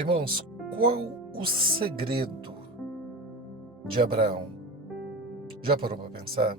Irmãos, qual o segredo de Abraão? Já parou para pensar?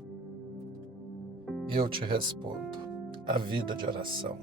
E eu te respondo: a vida de oração.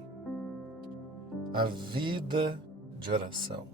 A vida de oração.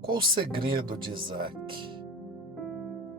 Qual o segredo de Isaac?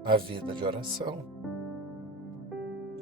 A vida de oração.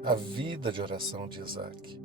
A vida de oração de Isaac.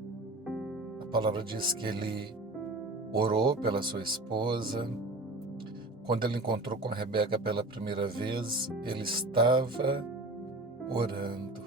A palavra diz que ele orou pela sua esposa. Quando ele encontrou com a Rebeca pela primeira vez, ele estava orando.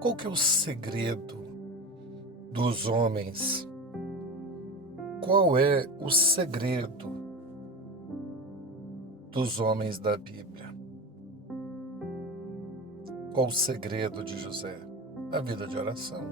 Qual que é o segredo dos homens? Qual é o segredo dos homens da Bíblia? Qual o segredo de José? A vida de oração.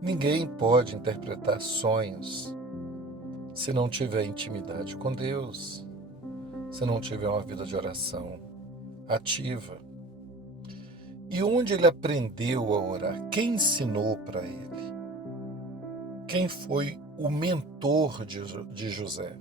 Ninguém pode interpretar sonhos se não tiver intimidade com Deus, se não tiver uma vida de oração ativa. E onde ele aprendeu a orar? Quem ensinou para ele? Quem foi o mentor de José?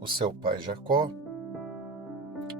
O seu pai Jacó.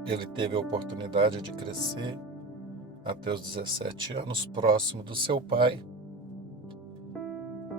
Ele teve a oportunidade de crescer até os 17 anos próximo do seu pai.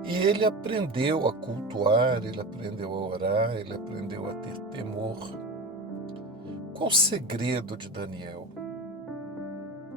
E ele aprendeu a cultuar, ele aprendeu a orar, ele aprendeu a ter temor. Qual o segredo de Daniel?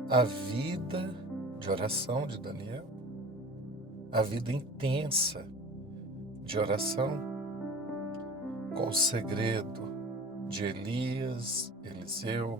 A vida de oração de Daniel. A vida intensa de oração. Qual o segredo de Elias, Eliseu?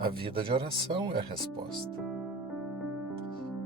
A vida de oração é a resposta.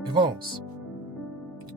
Irmãos,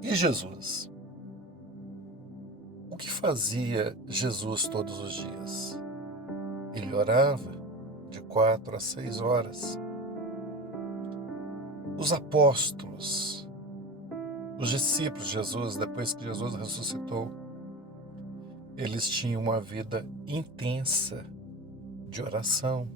e Jesus? O que fazia Jesus todos os dias? Ele orava de 4 a 6 horas. Os apóstolos, os discípulos de Jesus, depois que Jesus ressuscitou, eles tinham uma vida intensa de oração.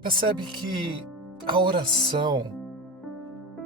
Percebe que a oração,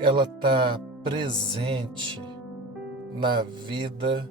ela está presente na vida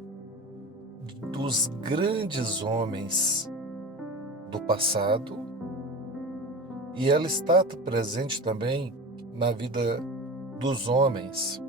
dos grandes homens do passado e ela está presente também na vida dos homens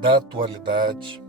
da atualidade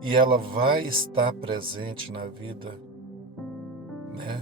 e ela vai estar presente na vida, né?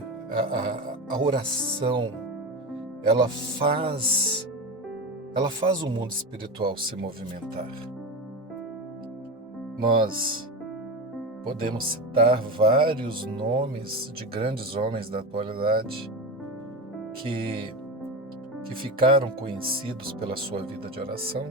A oração, ela faz o mundo espiritual se movimentar. Nós podemos citar vários nomes de grandes homens da atualidade que ficaram conhecidos pela sua vida de oração.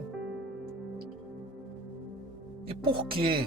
E por quê?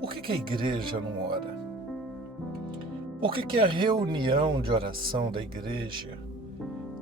Por que a igreja não ora? Por que a reunião de oração da igreja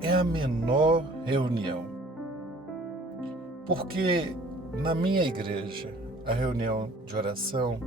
é a menor reunião? Porque na minha igreja, a reunião de oração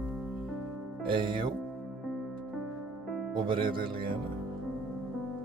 é eu, obreira Helena,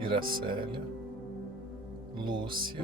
Iracélia, Lúcia,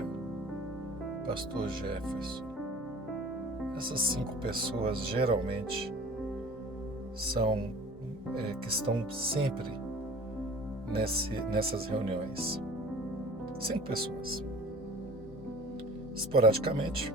pastor Jefferson. Essas 5 pessoas geralmente são que estão sempre nessas reuniões. 5 pessoas. Esporadicamente,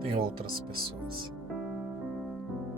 tem outras pessoas.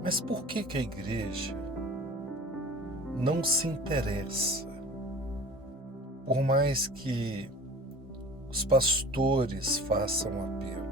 Mas por que a igreja não se interessa? Por mais que os pastores façam apelo.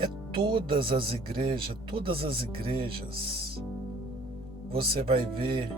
É todas as igrejas, você vai ver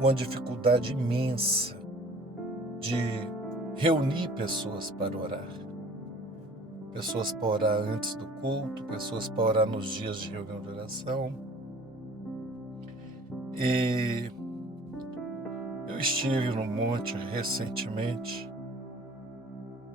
uma dificuldade imensa de reunir pessoas para orar. Pessoas para orar antes do culto, pessoas para orar nos dias de reunião de oração. E eu estive no monte recentemente,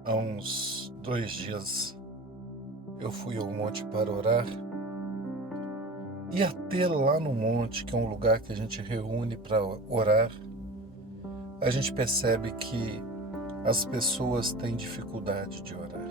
há uns 2 dias eu fui ao monte para orar. E até lá no monte, que é um lugar que a gente reúne para orar, a gente percebe que as pessoas têm dificuldade de orar.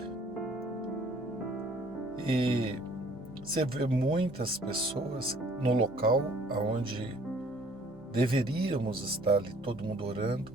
E você vê muitas pessoas no local onde deveríamos estar ali, todo mundo orando,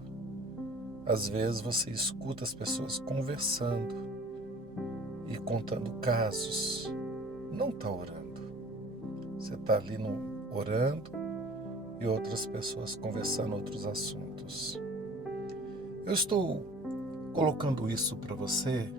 às vezes você escuta as pessoas conversando e contando casos. Não está orando. Você está ali orando e outras pessoas conversando outros assuntos. Eu estou colocando isso para você,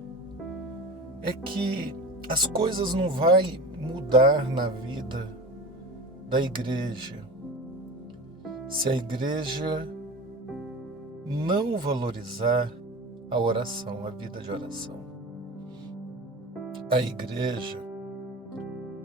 é que as coisas não vão mudar na vida da igreja se a igreja não valorizar a oração, a vida de oração. A igreja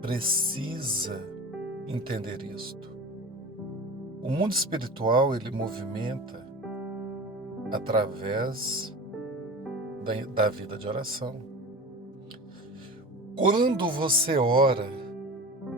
precisa entender isto. O mundo espiritual, ele movimenta através da vida de oração. Quando você ora,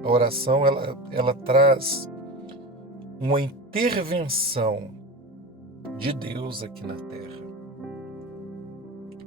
a oração ela traz uma intervenção de Deus aqui na terra.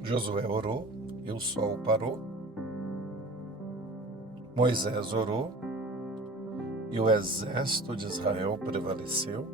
Josué orou e o sol parou. Moisés orou e o exército de Israel prevaleceu.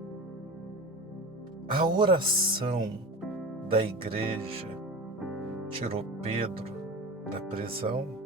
A oração da igreja tirou Pedro da prisão.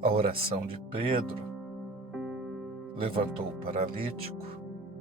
A oração de Pedro levantou o paralítico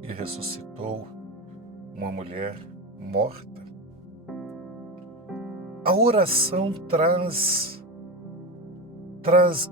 e ressuscitou uma mulher morta. A oração traz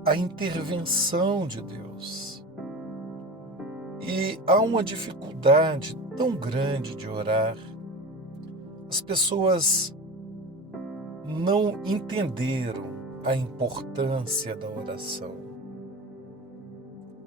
a intervenção de Deus. E há uma dificuldade tão grande de orar. As pessoas não entenderam a importância da oração.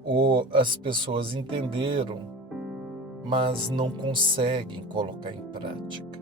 Ou as pessoas entenderam, mas não conseguem colocar em prática.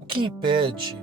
O que impede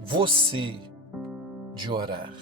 você de orar?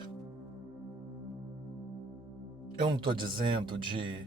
Eu não estou dizendo de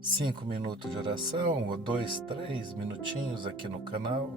5 minutos de oração ou 2, 3 minutinhos aqui no canal.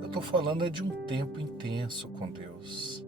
Eu estou falando de um tempo intenso com Deus.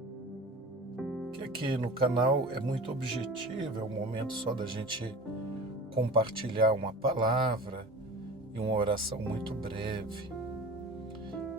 Que aqui no canal é muito objetivo, é um momento só da gente compartilhar uma palavra e uma oração muito breve.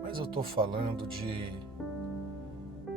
Mas eu estou falando de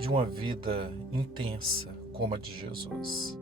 uma vida intensa como a de Jesus.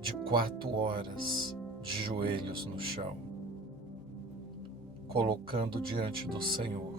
De 4 horas de joelhos no chão, colocando diante do Senhor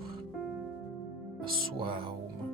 a sua alma.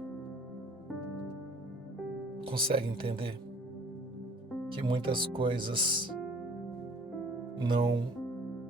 Consegue entender que muitas coisas não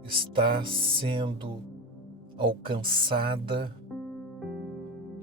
está sendo alcançada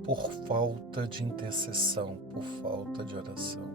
por falta de intercessão, por falta de oração.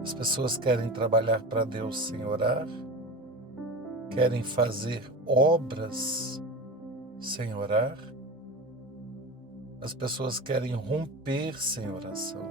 As pessoas querem trabalhar para Deus sem orar, querem fazer obras sem orar, as pessoas querem romper sem oração.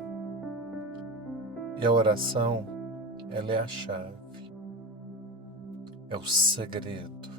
E a oração, ela é a chave, é o segredo.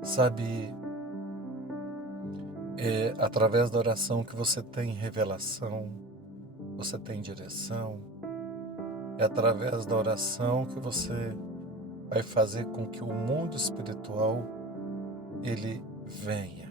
Sabe, é através da oração que você tem revelação, você tem direção. É através da oração que você vai fazer com que o mundo espiritual, ele venha.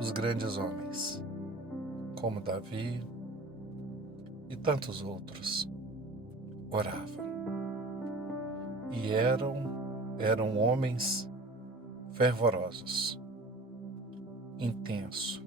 Os grandes homens, como Davi e tantos outros, oravam. E eram homens fervorosos, intensos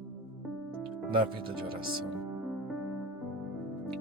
na vida de oração.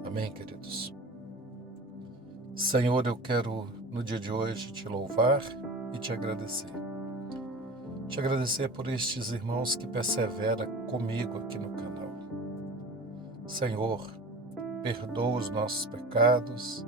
Amém, queridos? Senhor, eu quero no dia de hoje te louvar e te agradecer. Te agradecer por estes irmãos que perseveram comigo aqui no canal. Senhor, perdoa os nossos pecados,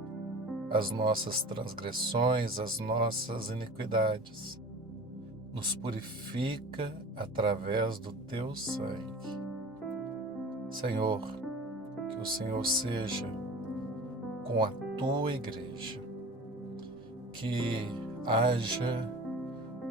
as nossas transgressões, as nossas iniquidades. Nos purifica através do teu sangue. Senhor, que o Senhor seja com a tua igreja, que haja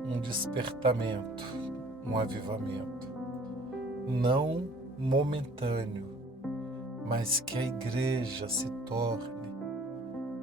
um despertamento, um avivamento, não momentâneo, mas que a igreja se torne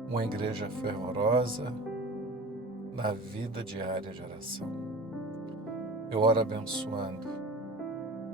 uma igreja fervorosa na vida diária de oração. Eu oro abençoando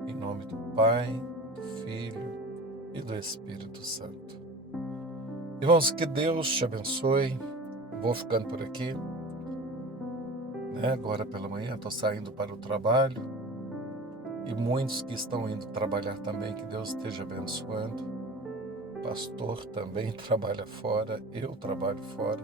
em nome do Pai, do Filho e do Espírito Santo. Irmãos, que Deus te abençoe. Vou ficando por aqui. Agora pela manhã estou saindo para o trabalho. E muitos que estão indo trabalhar também, que Deus esteja abençoando. O pastor também trabalha fora, eu trabalho fora.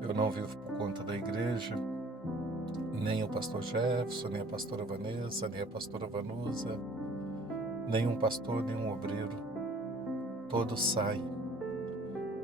Eu não vivo por conta da igreja, nem o pastor Jefferson, nem a pastora Vanessa, nem a pastora Vanusa, nenhum pastor, nenhum obreiro. Todos saem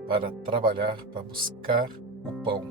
para trabalhar, para buscar o pão.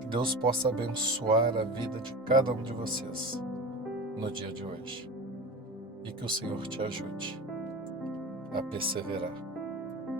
Que Deus possa abençoar a vida de cada um de vocês no dia de hoje. E que o Senhor te ajude a perseverar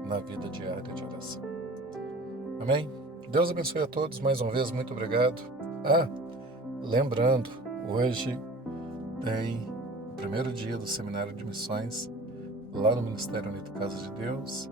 na vida diária de oração. Amém? Deus abençoe a todos. Mais uma vez, muito obrigado. Lembrando, hoje tem o primeiro dia do Seminário de Missões lá no Ministério Unido Casa de Deus.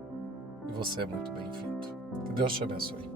E você é muito bem-vindo. Que Deus te abençoe.